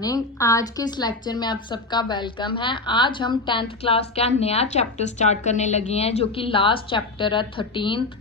Morning. आज के इस लेक्चर में आप सबका वेलकम है। आज हम 10th क्लास का नया चैप्टर स्टार्ट करने लगे हैं जो कि लास्ट चैप्टर है 13th।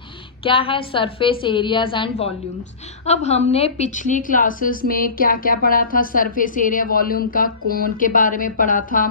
क्या है? Surface areas and volumes. अब हमने पिछली क्लासेस में क्या क्या पढ़ा था? सरफेस एरिया वॉल्यूम का कोन के बारे में पढ़ा था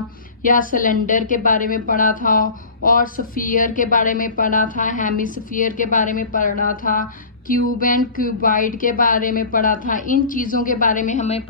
या सिलेंडर के बारे में पढ़ा था और स्फीयर के बारे में पढ़ा था, हेमिस्फीयर के बारे में पढ़ा था, क्यूब एंड क्यूबाइड के बारे में पढ़ा था। इन चीज़ों के बारे में हमें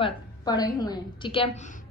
पढ़े हुए हैं। ठीक है,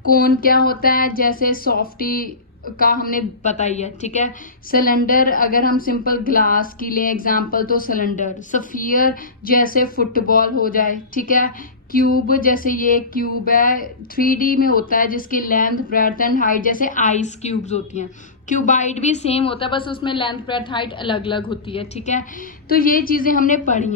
कोन क्या होता है जैसे सॉफ्टी का हमने बताई है। ठीक है, सिलेंडर अगर हम सिंपल ग्लास की लें एग्जांपल तो सिलेंडर, स्फीयर जैसे फुटबॉल हो जाए। ठीक है, क्यूब जैसे ये क्यूब है 3D में होता है जिसकी लेंथ ब्रेड्थ एंड हाइट जैसे आइस क्यूब्स होती हैं। क्यूबाइड भी सेम होता है बस उसमें लेंथ ब्रेड्थ हाइट अलग अलग होती है। ठीक है, तो ये चीज़ें हमने पढ़ी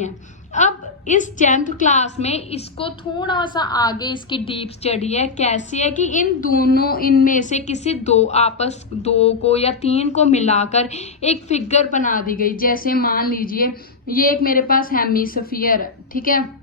हैं। अब इस 10th क्लास में इसको थोड़ा सा आगे इसकी डीप स्टडी है। कैसी है कि इन दोनों इनमें से किसी दो को या तीन को मिलाकर एक फिगर बना दी गई। जैसे मान लीजिए ये एक मेरे पास हेमिस्फीयर है। ठीक है,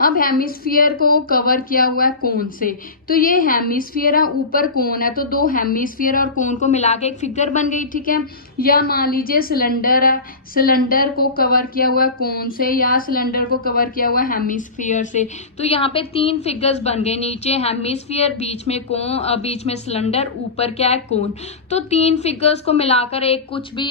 अब हेमिस्फीयर को कवर किया हुआ है कोन से, तो ये हेमिस्फीयर है ऊपर कोन है, तो दो हेमिस्फीयर और कोन को मिला के एक फिगर बन गई। ठीक है, या मान लीजिए सिलेंडर है, सिलेंडर को कवर किया हुआ है कोन से या सिलेंडर को कवर किया हुआ है हेमिस्फीयर से, तो यहाँ पे तीन फिगर्स बन गए। नीचे हेमिस्फीयर, बीच में कोन, बीच में सिलेंडर, ऊपर क्या है कोन, तो तीन फिगर्स को मिलाकर एक कुछ भी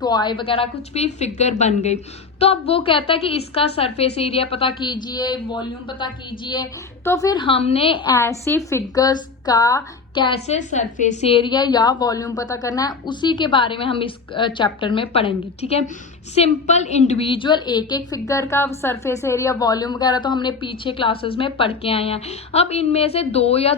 टॉय वगैरह कुछ भी फिगर बन गई। तो अब वो कहता है कि इसका सरफेस एरिया पता कीजिए, वॉल्यूम पता कीजिए। तो फिर हमने ऐसी फिगर्स का कैसे सरफेस एरिया या वॉल्यूम पता करना है उसी के बारे में हम इस चैप्टर में पढ़ेंगे। ठीक है, सिंपल इंडिविजुअल एक एक फिगर का सरफेस एरिया वॉल्यूम वगैरह तो हमने पीछे क्लासेस में पढ़ के आए हैं। अब इनमें से दो या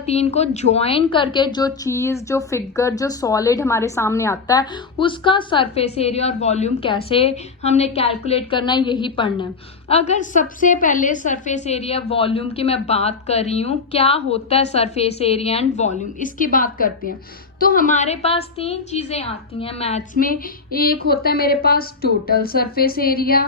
तीन को ज्वाइन करके जो चीज़, जो फिगर, जो सॉलिड हमारे सामने आता है उसका सरफेस एरिया और वॉल्यूम कैसे हमने कैलकुलेट करना है, यही पढ़ना है। अगर सबसे पहले सरफेस एरिया वॉल्यूम की मैं बात कर रही हूँ, क्या होता है सरफेस एरिया एंड वॉल्यूम, इसकी बात करते हैं। तो हमारे पास तीन चीजें आती हैं मैथ्स में। एक होता है मेरे पास total surface area,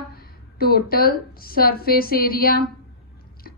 total surface area,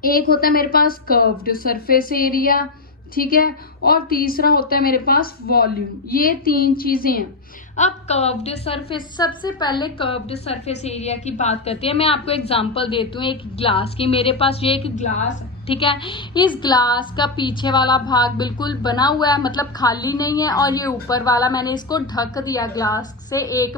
एक होता है मेरे पास कर्व्ड सरफेस एरिया। ठीक है, और तीसरा होता है मेरे पास वॉल्यूम। ये तीन चीजें हैं। अब कर्व्ड सरफेस, सबसे पहले कर्व्ड सरफेस एरिया की बात करते हैं। मैं आपको एग्जांपल देती हूँ एक ग्लास की। मेरे पास ये एक ग्लास है। ठीक है, इस ग्लास का पीछे वाला भाग बिल्कुल बना हुआ है, मतलब खाली नहीं है, और ये ऊपर वाला मैंने इसको ढक दिया ग्लास से एक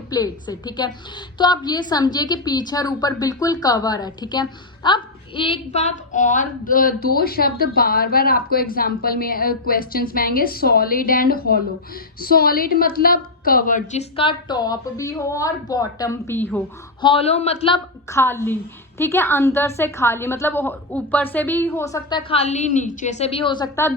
प्लेट से। ठीक है, तो आप ये समझिए कि पीछे और ऊपर बिल्कुल कवर है। ठीक है, अब एक बात और, दो शब्द बार बार आपको एग्जाम्पल में क्वेश्चंस में आएंगे, सॉलिड एंड हॉलो। सॉलिड मतलब कवर्ड जिसका टॉप भी हो और बॉटम भी हो। हॉलो मतलब खाली। ठीक है, अंदर से खाली मतलब ऊपर से भी हो सकता है खाली, नीचे से भी हो सकता है,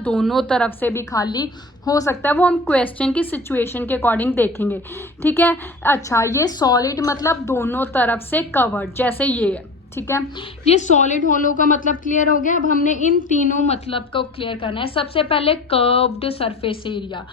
दोनों तरफ से भी खाली हो सकता है। वो हम क्वेश्चन की सिचुएशन के अकॉर्डिंग देखेंगे। ठीक है, अच्छा, ये सॉलिड मतलब दोनों तरफ से कवर्ड, जैसे ये है। ठीक है, ये सॉलिड हॉलो का मतलब क्लियर हो गया। अब हमने इन तीनों मतलब को क्लियर करना है। सबसे पहले कर्व्ड सरफेस एरिया।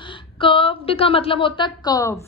कर्व्ड का मतलब होता है कर्व,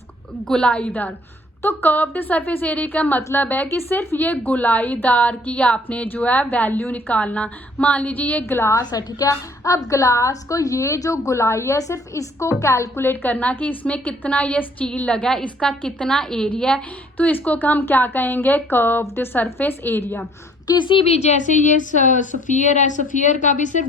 गुलाईदार। तो कर्व्ड सरफेस एरिया का मतलब है कि सिर्फ ये गुलाईदार की आपने जो है वैल्यू निकालना। मान लीजिए ये ग्लास है। ठीक है, अब ग्लास को ये जो गुलाई है सिर्फ इसको कैलकुलेट करना कि इसमें कितना ये स्टील लगा है, इसका कितना एरिया है, तो इसको हम क्या कहेंगे? Curved surface area. किसी भी, जैसे ये स्फीयर है, स्फीयर का भी सिर्फ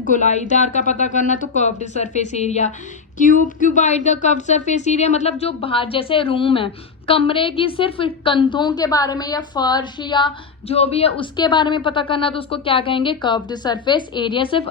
गुलाईदार का पता करना तो कर्व्ड सरफेस एरिया। क्यूबाइड का कर्व्ड सरफेस एरिया मतलब जो बाहर, जैसे रूम है, कमरे की सिर्फ कंधों के बारे में या फर्श या जो भी है उसके बारे में पता करना तो उसको क्या कहेंगे? Curved surface area. सिर्फ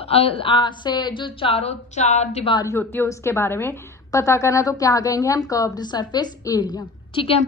से जो चार दीवारी होती है उसके बारे में पता करना तो क्या कहेंगे हम? Curved surface area. ठीक है,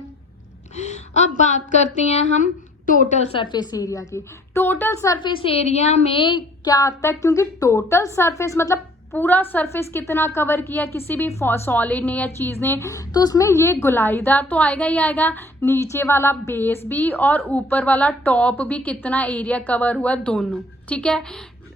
अब बात करते हैं हम टोटल सरफेस एरिया की। टोटल सरफेस एरिया में क्या आता है, क्योंकि टोटल सरफेस मतलब पूरा सरफेस कितना कवर किया किसी भी सॉलिड ने या चीज़ ने, तो उसमें ये गुलाईदार तो आएगा ही आएगा, नीचे वाला बेस भी और ऊपर वाला टॉप भी कितना एरिया कवर हुआ, दोनों। ठीक है,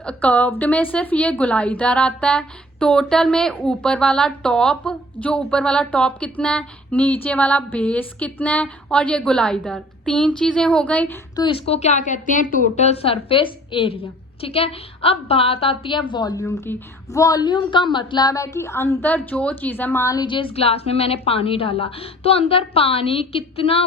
कर्व्ड में सिर्फ ये गुलाईदार आता है, टोटल में ऊपर वाला टॉप, जो ऊपर वाला टॉप कितना है, नीचे वाला बेस कितना है और ये गुलाईदार, तीन चीज़ें हो गई। तो इसको क्या कहते हैं? Total surface area. ठीक है। अब बात आती है वॉल्यूम की। वॉल्यूम का मतलब है कि अंदर जो चीज़ है, मान लीजिए इस ग्लास में मैंने पानी डाला, तो अंदर पानी कितना,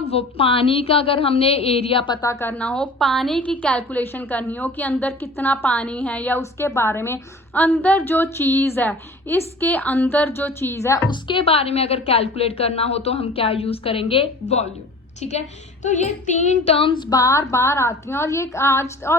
वो पानी का अगर हमने एरिया पता करना हो, पानी की कैलकुलेशन करनी हो कि अंदर कितना पानी है, या उसके बारे में अंदर जो चीज़ है, इसके अंदर जो चीज़ है उसके बारे में अगर कैलकुलेट करना हो, तो हम क्या यूज़ करेंगे? वॉल्यूम। ठीक है। तो ये 3 टर्म्स बार बार आती हैं, और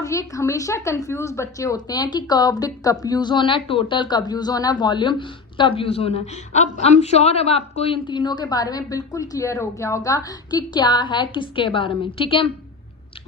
ये हमेशा कंफ्यूज बच्चे होते हैं कि कर्व्ड कब यूज होना है, टोटल कब यूज होना है, वॉल्यूम कब यूज होना है। अब आई एम श्योर अब आपको इन तीनों के बारे में बिल्कुल क्लियर हो गया होगा कि क्या है किसके बारे में। ठीक है।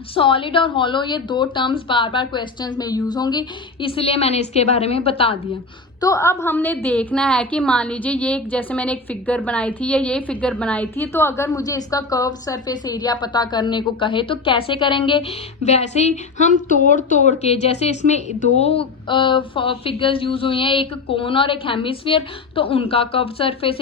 सॉलिड और हॉलो ये 2 टर्म्स बार बार क्वेश्चंस में यूज होंगी, इसलिए मैंने इसके बारे में बता दिया। तो अब हमने देखना है कि मान लीजिए ये जैसे मैंने एक फिगर बनाई थी या ये फिगर बनाई थी, तो अगर मुझे इसका कर्व सरफेस एरिया पता करने को कहे तो कैसे करेंगे? वैसे ही हम तोड़ तोड़ के, जैसे इसमें 2 फिगर्स यूज हुई हैं, एक कोन और एक हेमिस्फीयर, तो उनका कर्व सरफेस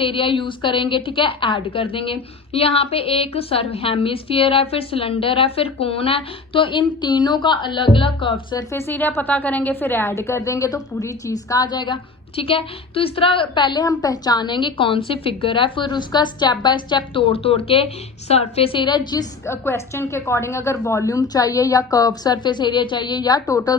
एरिया यूज करेंगे। ठीक है। ऐड कर देंगे। यहाँ पे एक हेमिस्फीयर है, फिर सिलेंडर है, फिर कोन है, तो इन तीनों का अलग अलग कर्व सरफेस एरिया पता करेंगे, फिर ऐड कर देंगे तो पूरी चीज का आ जाएगा। ठीक है। तो इस तरह पहले हम पहचानेंगे कौन सी फिगर है, फिर उसका स्टेप बाय स्टेप तोड़ तोड़ के सरफेस एरिया, जिस क्वेश्चन के अकॉर्डिंग अगर वॉल्यूम चाहिए या कर्व सरफेस एरिया चाहिए या टोटल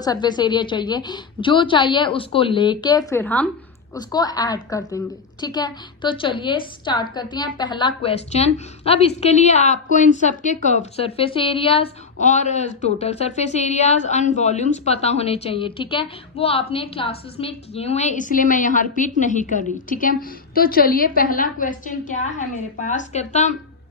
सरफेस एरिया चाहिए, जो चाहिए उसको लेके फिर हम उसको ऐड कर देंगे। ठीक है। तो चलिए स्टार्ट करते हैं पहला क्वेश्चन। अब इसके लिए आपको इन सब के कर्व सरफेस एरियाज और total surface areas and volumes पता होने चाहिए। ठीक है। वो आपने क्लासेस में किए हुए हैं, इसलिए मैं यहाँ रिपीट नहीं कर रही। ठीक है। तो चलिए पहला क्वेश्चन क्या है मेरे पास, कहता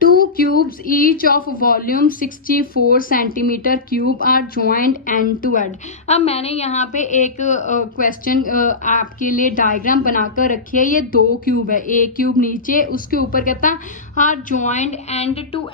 2 cubes each of volume 64 centimetre cube are joint end to end. अब मैंने यहाँ पे एक क्वेश्चन आपके लिए डायग्राम बनाकर रखी है। ये 2 क्यूब है, एक क्यूब नीचे, उसके ऊपर कहता है are joint end to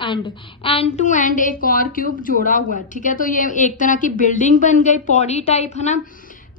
end एक और क्यूब जोड़ा हुआ है। ठीक है। तो ये एक तरह की बिल्डिंग बन गई, पॉडी टाइप, है ना।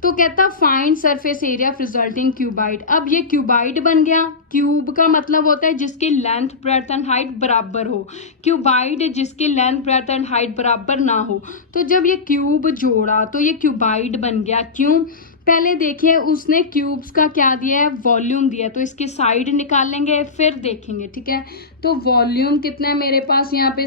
तो कहता find surface area of resulting cuboid. अब ये क्यूबाइड बन गया। क्यूब का मतलब होता है जिसकी लेंथ ब्रेड्थ एंड हाइट बराबर हो, क्यूबाइड जिसकी लेंथ ब्रेड्थ एंड हाइट बराबर ना हो। तो जब ये क्यूब जोड़ा तो ये क्यूबाइड बन गया। क्यों? पहले देखिए उसने क्यूब्स का क्या दिया है, वॉल्यूम दिया है, तो इसकी साइड निकाल लेंगे फिर देखेंगे। ठीक है। तो वॉल्यूम कितना है मेरे पास, यहाँ पे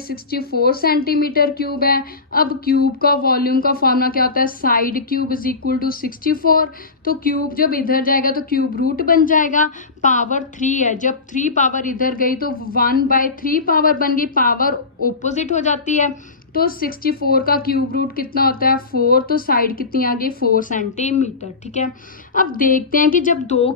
64 सेंटीमीटर क्यूब है। अब क्यूब का वॉल्यूम का फॉर्मूला क्या होता है, side cube is equal to 64। तो क्यूब जब इधर जाएगा तो क्यूब रूट बन जाएगा, पावर 3 है, जब 3 पावर इधर गई तो 1/3 पावर बन गई, पावर ऑपोजिट हो जाती है। तो 64 का क्यूब रूट कितना होता है, 4, तो साइड कितनी आ गई, 4 सेंटीमीटर। ठीक है। अब देखते हैं कि जब 2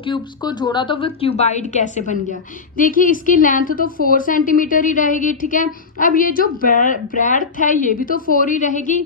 क्यूब्स को जोड़ा तो वो क्यूबाइड कैसे बन गया। देखिए इसकी लेंथ तो 4 सेंटीमीटर ही रहेगी। ठीक है। अब ये जो ब्रेड्थ है ये भी तो 4 ही रहेगी,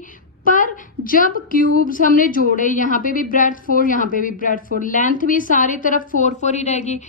पर जब क्यूब्स हमने जोड़े, यहाँ पे भी ब्रेड्थ 4, यहाँ पे भी ब्रेड्थ 4, लेंथ भी सारी तरफ 4 ही रहेगी।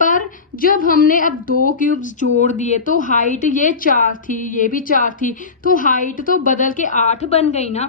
पर जब हमने अब 2 क्यूब्स जोड़ दिए तो हाइट ये 4 थी, ये भी 4 थी, तो हाइट तो बदल के 8 बन गई ना।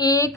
एक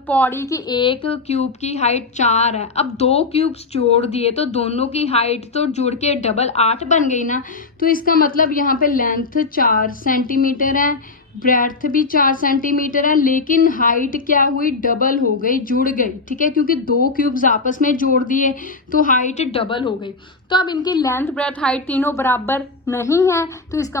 पौड़ी की, एक क्यूब की हाइट 4 है, अब 2 क्यूब्स जोड़ दिए तो दोनों की हाइट तो जुड़ के डबल 8 बन गई ना। तो इसका मतलब यहाँ पे लेंथ 4 सेंटीमीटर है, ब्रेड्थ भी 4 सेंटीमीटर है, लेकिन हाइट क्या हुई, डबल हो गई, जुड़ गई। ठीक है। क्योंकि 2 क्यूब्स आपस में जोड़ दिए तो हाइट डबल हो गई। तो अब इनकी लेंथ ब्रेड्थ हाइट तीनों बराबर नहीं है, तो इसका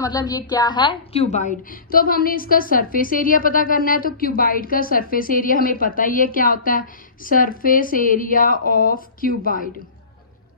मतलब ये क्या है, क्यूबाइड। तो अब हमने इसका सरफेस एरिया पता करना है। तो क्यूबाइड का सरफेस एरिया हमें पता ही है क्या होता है, सरफेस एरिया ऑफ क्यूबाइड।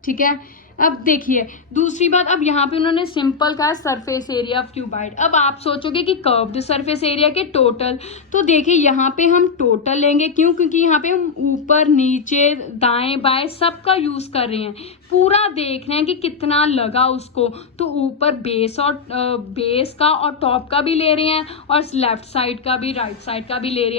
ठीक है। अब देखिए दूसरी बात, अब यहाँ पे उन्होंने सिंपल कहा सरफेस एरिया ऑफ क्यूबाइड। अब आप सोचोगे कि कर्व्ड सरफेस एरिया के टोटल, तो देखिए यहाँ पे हम टोटल लेंगे। क्यों? क्योंकि यहाँ पे हम ऊपर नीचे दाएं बाएं सबका यूज कर रहे हैं, पूरा देख रहे हैं कि कितना लगा उसको। तो ऊपर बेस का और टॉप का भी ले रहे हैं, और लेफ्ट साइड का भी, राइट साइड का भी ले रहे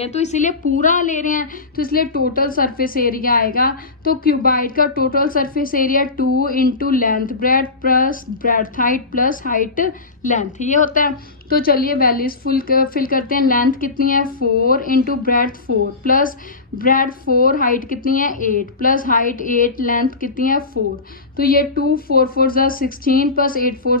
हैं, तो इसीलिए पूरा ले रहे हैं, तो इसलिए टोटल सरफेस एरिया आएगा। तो क्यूबाइड का total surface area 2 × into length breadth plus breadth height plus height length, ये होता है। तो चलिए वैल्यूज फिल करते हैं। लेंथ कितनी है 4 into breadth 4 plus breadth 4, height कितनी है 8 प्लस हाइट 8, लेंथ कितनी है 4। तो ये 2 4 4 ज़ा 16 प्लस 8 4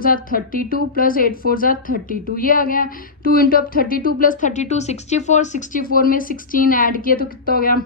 ज़ा 32 प्लस 8 4 ज़ा 32, ये आ गया 2 इंटू अब 32 प्लस 32 64, 64 में 16 ऐड किया तो कितना हो गया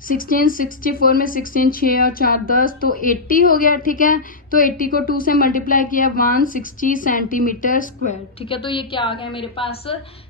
16, 64 में 16 6 और 4 10, तो 80 हो गया। ठीक है, तो 80 को 2 से मल्टीप्लाई किया 160 सेंटीमीटर स्क्वायर। ठीक है, तो ये क्या आ गया मेरे पास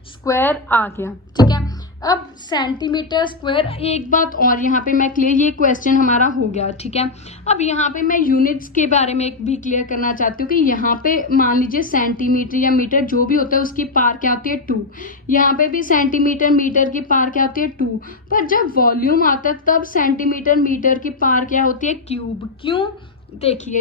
स्क्वायर आ गया। ठीक है, अब सेंटीमीटर स्क्वायर, एक बात और यहाँ पे मैं क्लियर, ये क्वेश्चन हमारा हो गया। ठीक है, अब यहाँ पे मैं यूनिट्स के बारे में भी क्लियर करना चाहती हूँ कि यहाँ पे मान लीजिए सेंटीमीटर या मीटर जो भी होता है उसकी पावर क्या होती है 2, यहाँ पे भी सेंटीमीटर मीटर की पावर क्या होती है 2, पर जब वॉल्यूम आता है तब सेंटीमीटर मीटर की पावर क्या होती है क्यूब। क्यों, देखिए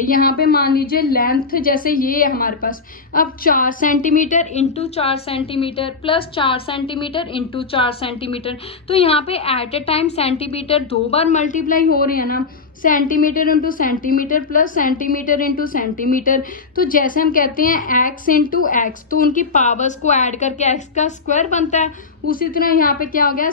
यहाँ पे मान लीजिए लेंथ जैसे ये है हमारे पास, अब 4 centimetre into 4 centimetre plus 4 centimetre into 4 centimetre, तो यहाँ पे एट ए टाइम सेंटीमीटर 2 बार मल्टीप्लाई हो रही है ना, centimetre into centimetre plus centimetre into centimetre. तो जैसे हम कहते हैं एक्स इंटू एक्स, तो उनकी पावर्स को ऐड करके एक्स का स्क्वायर बनता है, उसी तरह यहाँ पे क्या हो गया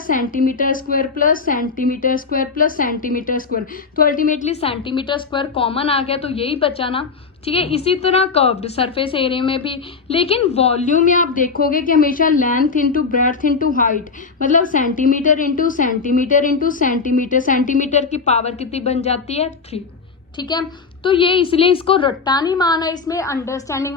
centimetre square plus centimetre square plus centimetre square, तो अल्टीमेटली सेंटीमीटर स्क्वायर कॉमन आ गया, तो यही बचा ना। ठीक है, इसी तरह कर्व्ड सरफेस एरिया में भी, लेकिन वॉल्यूम में आप देखोगे कि हमेशा length into breadth into height, मतलब centimetre into centimetre into centimetre, centimetre की पावर कितनी बन जाती है 3। ठीक है, तो ये इसलिए इसको रट्टा नहीं माना, इसमें अंडरस्टैंडिंग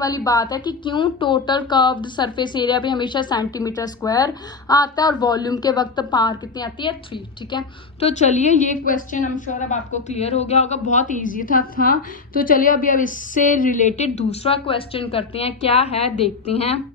वाली बात है कि क्यों टोटल कर्व्ड सरफेस एरिया भी हमेशा सेंटीमीटर स्क्वायर आता है और वॉल्यूम के वक्त पावर कितनी आती है 3। ठीक है, तो चलिए ये क्वेश्चन आई एम श्योर अब आपको क्लियर हो गया होगा, बहुत ईजी था। तो चलिए अभी अब इससे रिलेटेड दूसरा क्वेश्चन करते हैं, क्या है देखते हैं।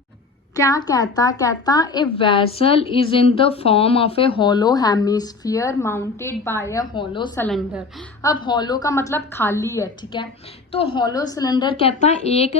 क्या कहता a vessel is in the form of a hollow hemisphere mounted by a hollow cylinder. अब हॉलो का मतलब खाली है। ठीक है, तो हॉलो सिलेंडर कहता है एक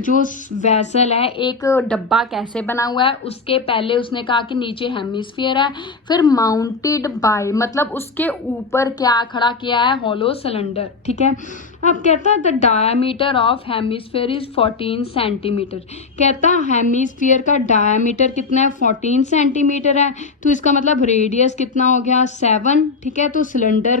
जो वेसल है, एक डब्बा कैसे बना हुआ है, उसके पहले उसने कहा कि नीचे हेमिस्फीयर है, फिर माउंटेड बाय मतलब उसके ऊपर क्या खड़ा किया है हॉलो सिलेंडर। ठीक है, अब कहता है the diameter of hemisphere is 14 centimetre, कहता है हेमिस्फीयर का डायामीटर कितना है 14 सेंटीमीटर है, तो इसका मतलब रेडियस कितना हो गया 7। ठीक है, तो सिलेंडर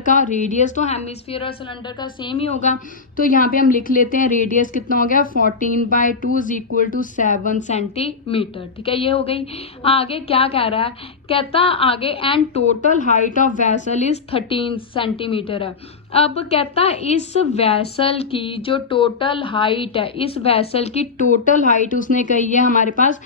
का रेडियस तो हेमिस्फीयर और सिलेंडर का सेम ही होगा, तो यहाँ पे हम लिख लेते हैं रेडियस कितना हो गया 14/2 इज इक्वल टू 7 सेंटीमीटर। ठीक है, ये हो गई। आगे क्या कह रहा है, कहता आगे and total height of vessel is 13 centimetre है। अब कहता है इस वेसल की जो टोटल हाइट है, इस वेसल की टोटल हाइट उसने कही है हमारे पास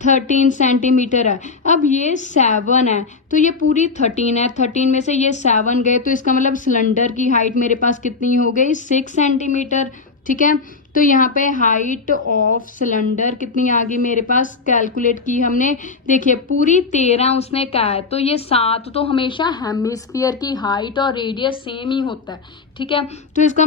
13 सेंटीमीटर है। अब ये 7 है तो ये पूरी 13 है, 13 में से ये 7 गए तो इसका मतलब सिलेंडर की हाइट मेरे पास कितनी हो गई 6 सेंटीमीटर। ठीक है, तो यहाँ पे हाइट ऑफ सिलेंडर कितनी आ गई मेरे पास, कैलकुलेट की हमने, देखिए पूरी 13 उसने कहा है, तो ये 7 तो हमेशा हेमिस्फीयर की हाइट और रेडियस सेम ही होता है। ठीक है, तो इसका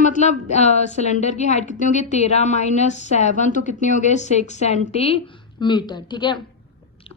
मतलब सिलेंडर की हाइट कितनी होगी 13 - 7, तो कितनी हो गई 6 सेंटीमीटर। ठीक है,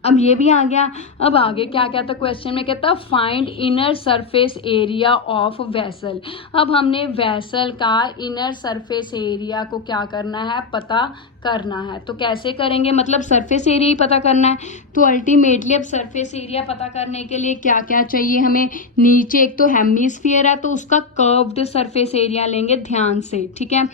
अब ये भी आ गया। अब आगे क्या कहता क्वेश्चन में, कहता find inner surface area of vessel. अब हमने वेसल का इनर सरफेस एरिया को क्या करना है, पता करना है। तो कैसे करेंगे, मतलब सरफेस एरिया ही पता करना है, तो अल्टीमेटली अब सरफेस एरिया पता करने के लिए क्या क्या चाहिए हमें, नीचे एक तो हेमिस्फीयर है तो उसका कर्व्ड सरफेस एरिया लेंगे ध्यान से। ठीक है,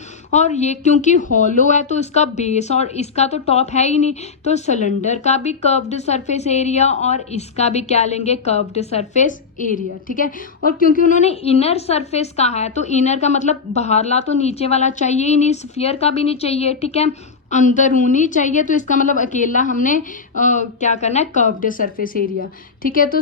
और ये क्योंकि हॉलो है तो इसका बेस और इसका तो टॉप है ही नहीं, तो सिलेंडर का भी कर्व्ड सरफेस एरिया और इसका भी क्या लेंगे कर्व्ड सरफेस एरिया। ठीक है, और क्योंकि उन्होंने इनर सरफेस कहा है तो इनर का मतलब बाहरला तो नीचे वाला चाहिए ही नहीं, स्फीयर का भी नहीं चाहिए। ठीक है, अंदरूनी चाहिए, तो इसका मतलब अकेला हमने क्या करना है कर्व्ड सरफेस एरिया। ठीक है, तो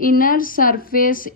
inner surface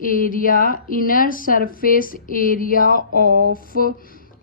area of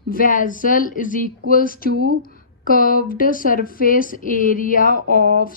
vessel is equals to curved surface area of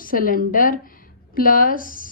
cylinder plus,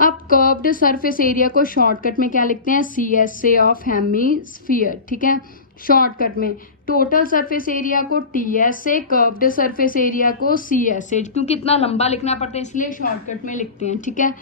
अब कर्व्ड सरफेस एरिया को शॉर्टकट में क्या लिखते हैं CSA ऑफ हेमिस्फीयर। ठीक है, शॉर्टकट में टोटल सरफेस एरिया को TSA, कर्व्ड सरफेस एरिया को CSA, क्योंकि इतना लंबा लिखना पड़ता है इसलिए शॉर्टकट में लिखते हैं। ठीक है,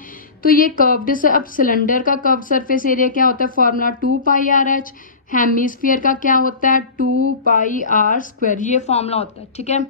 तो ये कर्व्ड अब सिलेंडर का कर्व्ड सरफेस एरिया क्या होता है, फॉर्मूला 2πRH, हेमिस्फीयर का क्या होता है 2πr², ये फॉर्मूला होता है, ठीक है।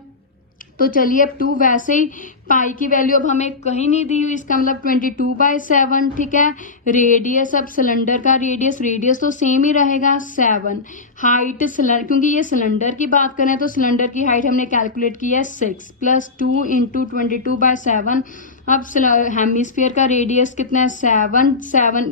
तो चलिए अब 2 वैसे ही पाई की वैल्यू अब हमें कहीं नहीं दी हुई, इसका मतलब 22/7, ठीक है। रेडियस, अब सिलेंडर का रेडियस तो सेम ही रहेगा 7। हाइट सिलेंडर, क्योंकि ये सिलेंडर की बात करें तो सिलेंडर की हाइट हमने कैलकुलेट की है 6 + 2 × 22/7। अब हेमिस्फीयर का रेडियस कितना है 7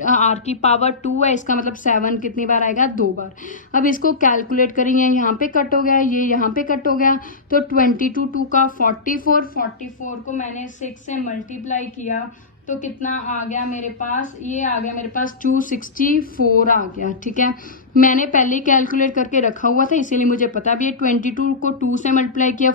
r⁻² है, इसका मतलब 7 कितनी बार आएगा 2 बार। अब इसको कैलकुलेट करेंगे, यहाँ पे कट हो गया, ये यहाँ पे कट हो गया, तो 22 2 का 44 को मैंने 6 से मल्टीप्लाई किया तो कितना आ गया मेरे पास, ये आ गया मेरे पास 264 आ गया, ठीक है। मैंने पहले ही कैलकुलेट करके रखा हुआ था इसीलिए मुझे पता भी है। 22 को 2 से मल्टीप्लाई किया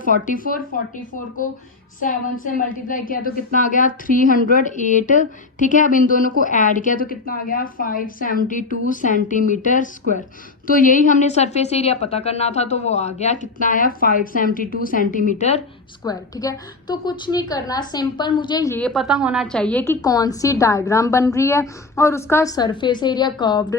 44 को 7 से मल्टीप्लाई किया तो कितना आ गया 308, ठीक है। अब इन दोनों को ऐड किया तो कितना आ गया 572 सेंटीमीटर स्क्वायर। तो यही हमने सरफेस एरिया पता करना था, तो वो आ गया, कितना आया 572 सेंटीमीटर स्क्वायर, ठीक है। तो कुछ नहीं करना, सिंपल मुझे ये पता होना चाहिए कि कौन सी डायग्राम बन रही है और उसका सरफेस एरिया कर्व्ड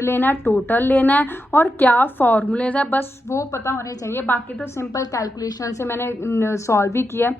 लेना है, टोटल लेना है और क्या फॉर्मूलेज है, बस वो पता होने चाहिए। बाकी तो सिंपल कैलकुलेशन से मैंने सॉल्व भी किया,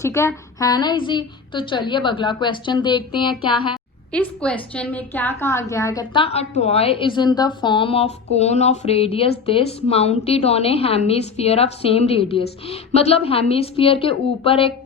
ठीक है ना इजी। तो चलिए अब अगला क्वेश्चन देखते हैं क्या है। इस क्वेश्चन में क्या कहा गया है, कहता a toy is in the form of cone of radius this mounted on A hemisphere of same radius. मतलब हेमिस्फीयर के ऊपर एक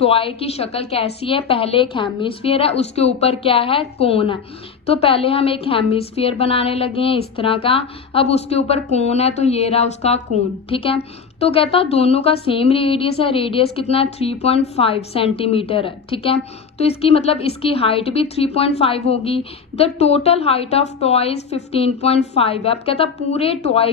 टॉय की शक्ल कैसी है, पहले एक हेमिस्फीयर है, उसके ऊपर क्या है कोन है। तो पहले हम एक हेमिस्फीयर बनाने लगे हैं इस तरह का, अब उसके ऊपर कोन है तो ये रहा उसका कोन, ठीक है। तो कहता दोनों का सेम रेडियस है, रेडियस कितना है 3.5 सेंटीमीटर है, ठीक है। तो इसकी मतलब इसकी हाइट भी 3.5 होगी। The total height of toy is 15.5 है। अब कहता पूरे टॉय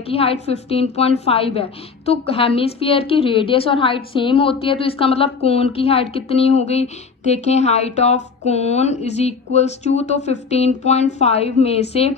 की हाइट 15.5 है, तो हेमिस्फीयर की रेडियस और हाइट सेम होती है, तो इसका मतलब कोन की हाइट कितनी हो गई, देखें height of cone is equals to, तो 15.5 में से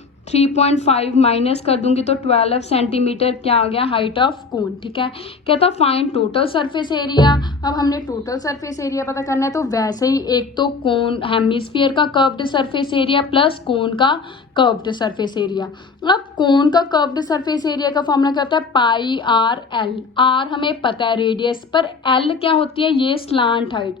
3.5 माइनस कर दूंगी तो 12 सेंटीमीटर क्या आ गया हाइट ऑफ कोन, ठीक है। कहता फाइंड टोटल सरफेस एरिया। अब हमने टोटल सरफेस एरिया पता करना है, तो वैसे ही एक तो कोन हेमिस्फीयर का कर्व्ड सरफेस एरिया प्लस कोन का कर्व्ड सरफेस एरिया। अब कोन का कर्व्ड सरफेस एरिया का फॉर्मूला क्या होता है πr/l। r हमें पता है रेडियस, पर l क्या होती है, ये स्लांट हाइट,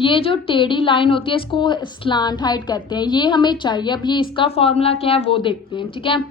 ये जो टेढ़ी लाइन होती है इसको स्लांट हाइट कहते हैं, ये हमें चाहिए। अब ये इसका फॉर्मूला क्या है वो देखते हैं, ठीक है।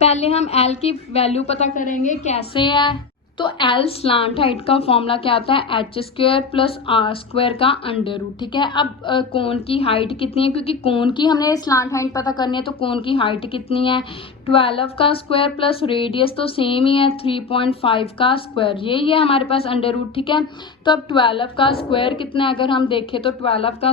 पहले हम l की वैल्यू पता करेंगे, कैसे है, तो L स्लांट हाइट का फॉर्मूला क्या आता है h² + r² का √, ठीक है। अब कोन की हाइट कितनी है, क्योंकि कोन की हमने स्लांट हाइट पता करनी है, तो कोन की हाइट कितनी है 12 का स्क्वायर प्लस रेडियस तो सेम ही है 3.5 का स्क्वायर, यही है हमारे पास √, ठीक है। तो अब 12 का स्क्वायर कितना है, अगर हम देखें तो 12 का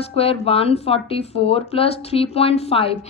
स्क्वायर 144 प्लस 3.5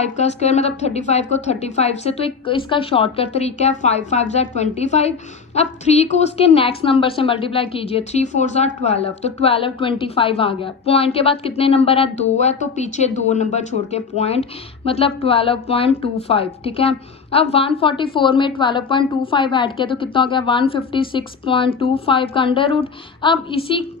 का स्क्वायर मतलब 35 को 35 से, तो एक इसका शॉर्टकट तरीका है 5 5 = 25। अब 3 को उसके नेक्स्ट नंबर से मल्टीप्लाई कीजिए, 3 4 = 12, तो 12 25 आ गया। पॉइंट के बाद कितने नंबर है 2 है, तो पीछे 2 नंबर छोड़ के पॉइंट मतलब 12.25, ठीक है। अब 144 में 12.25 ऐड किया तो कितना हो गया 156.25 का √। अब इसी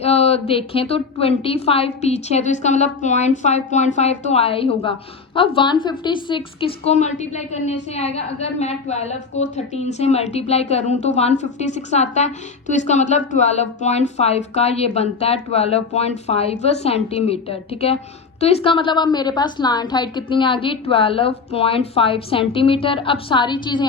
देखें तो 25 पीछे है, तो इसका मतलब 0.5 तो आया ही होगा। अब 156 किसको मल्टीप्लाई करने से आएगा, अगर मैं 12 को 13 से मल्टीप्लाई करूं तो 156 आता है, तो इसका मतलब 12.5 का ये बनता है 12.5 सेंटीमीटर, ठीक है। तो इसका मतलब अब मेरे पास स्लांट हाइट कितनी आ गई 12.5 सेंटीमीटर। अब सारी चीज़ें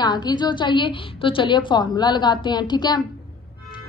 आ गई जो चाहिए, तो चलिए अब फॉर्मूला लगाते हैं, ठीक है।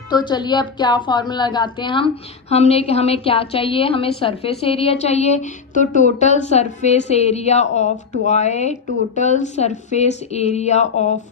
तो चलिए अब क्या फॉर्मूला लगाते हैं हमें क्या चाहिए, हमें सरफेस एरिया चाहिए। तो total surface area of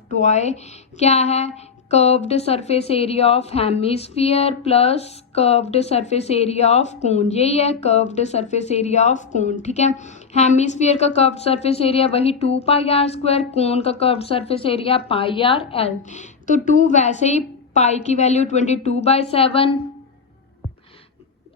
toy क्या है, curved surface area of hemisphere plus curved surface area of cone, यही है curved surface area of cone, ठीक है। हेमिस्फीयर का कर्व्ड सरफेस एरिया वही 2πr², कोन का कर्व्ड सरफेस एरिया πr/l। तो 2 वैसे ही पाई की वैल्यू 22/7,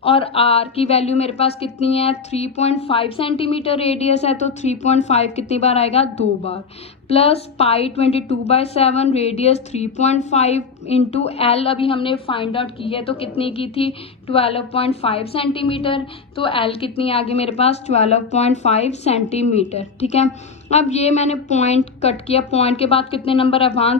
और आर की वैल्यू मेरे पास कितनी है 3.5 सेंटीमीटर रेडियस है, तो 3.5 कितनी बार आएगा 2 बार, plus pi 22/7 radius 3.5 into L अभी हमने फाइंड आउट की है तो कितनी की थी 12.5 सेंटीमीटर, तो एल कितनी आ गई मेरे पास 12.5 सेंटीमीटर। ठीक है, अब ये मैंने पॉइंट कट किया, पॉइंट के बाद कितने नंबर है 1,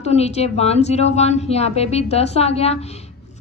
तो नीचे 101, यहाँ पे भी 10 आ गया।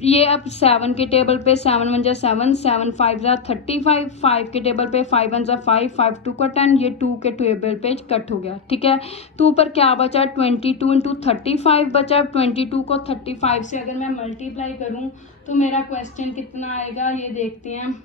ये अब 7 के टेबल पे 7 1 जा 7, 7 5 जा 35, 5 के टेबल पे 5 1 जा 5, 5 2 का 10, ये 2 के टेबल पे कट हो गया। ठीक है, तो ऊपर क्या बचा 22 इंटू 35 बचा। 22 को 35 से अगर मैं मल्टीप्लाई करूं तो मेरा क्वेश्चन कितना आएगा ये देखते हैं,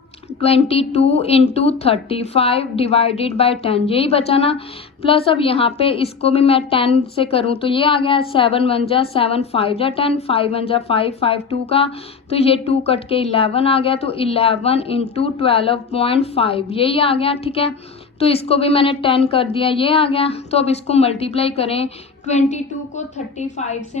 22 इंटू 35 डिवाइडेड बाई 10, यही बचा ना। प्लस अब यहाँ पे इसको भी मैं 10 से करूँ तो ये आ गया 7 1 जा 7, 5 जा 10, 5 1 जा 5, 5 2 का, तो ये 2 कट के 11 आ गया, तो 11 इंटू 12.5 यही आ गया। ठीक है, तो इसको भी मैंने 10 कर दिया, ये आ गया। तो अब इसको मल्टीप्लाई करें, 22 को 35 से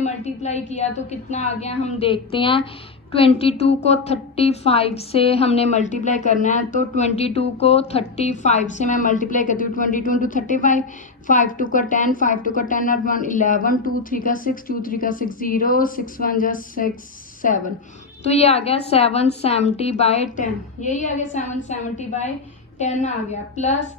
मल्टीप्लाई किया तो कितना आ गया हम देखते हैं। 22 को 35 से हमने मल्टीप्लाई करना है, तो 22 को 35 से मैं मल्टीप्लाई करती हूँ, 22 इंटू 35, 5 2 का 10, 5 2 का 10 और 1 11, 2 3 का 6, 2 3 का 6 0, 6 1 जा 6 7, तो ये आ गया 770/10, यही आ गया 770/10 आ गया। प्लस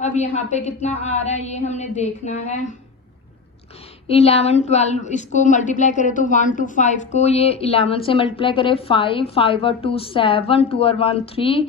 अब यहाँ पे कितना आ रहा है ये हमने देखना है, 11 12, इसको मल्टीप्लाई करें तो 1 2 5 को ये 11 से मल्टीप्लाई करें 5 5 और 2 7, 2 और 1 3,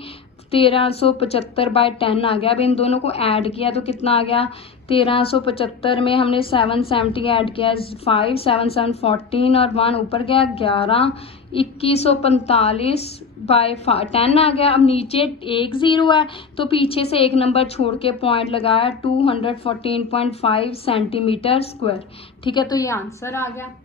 1375/10 आ गया। अब इन दोनों को ऐड किया तो कितना आ गया 1375 में हमने 770 ऐड किया 5 7 7 14 और 1 ऊपर गया 11, 2145/10 आ गया। अब नीचे एक ज़ीरो है तो पीछे से एक नंबर छोड़ के पॉइंट लगाया 214.5 सेंटीमीटर स्क्वायर। ठीक है, तो ये आंसर आ गया,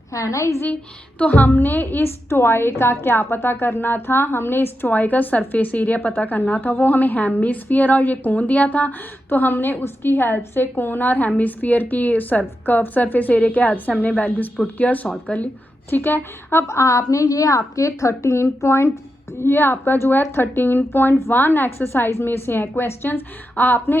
है ना इजी। तो हमने इस टॉय का क्या पता करना था, हमने इस टॉय का सरफेस एरिया पता करना था, वो हमें हेमिस्फीयर और ये कोन दिया था, तो हमने उसकी हेल्प से कोन और हेमिस्फीयर की कर्व सरफेस एरिया के हेल्प से हमने वैल्यूज पुट की और सॉल्व कर ली। ठीक है, अब आपने ये आपके 13.1 एक्सरसाइज में से है क्वेश्चंस, आपने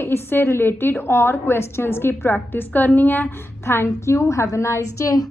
इससे रिलेटेड और क्वेश्चंस की प्रैक्टिस करनी है। Thank you, have a nice day.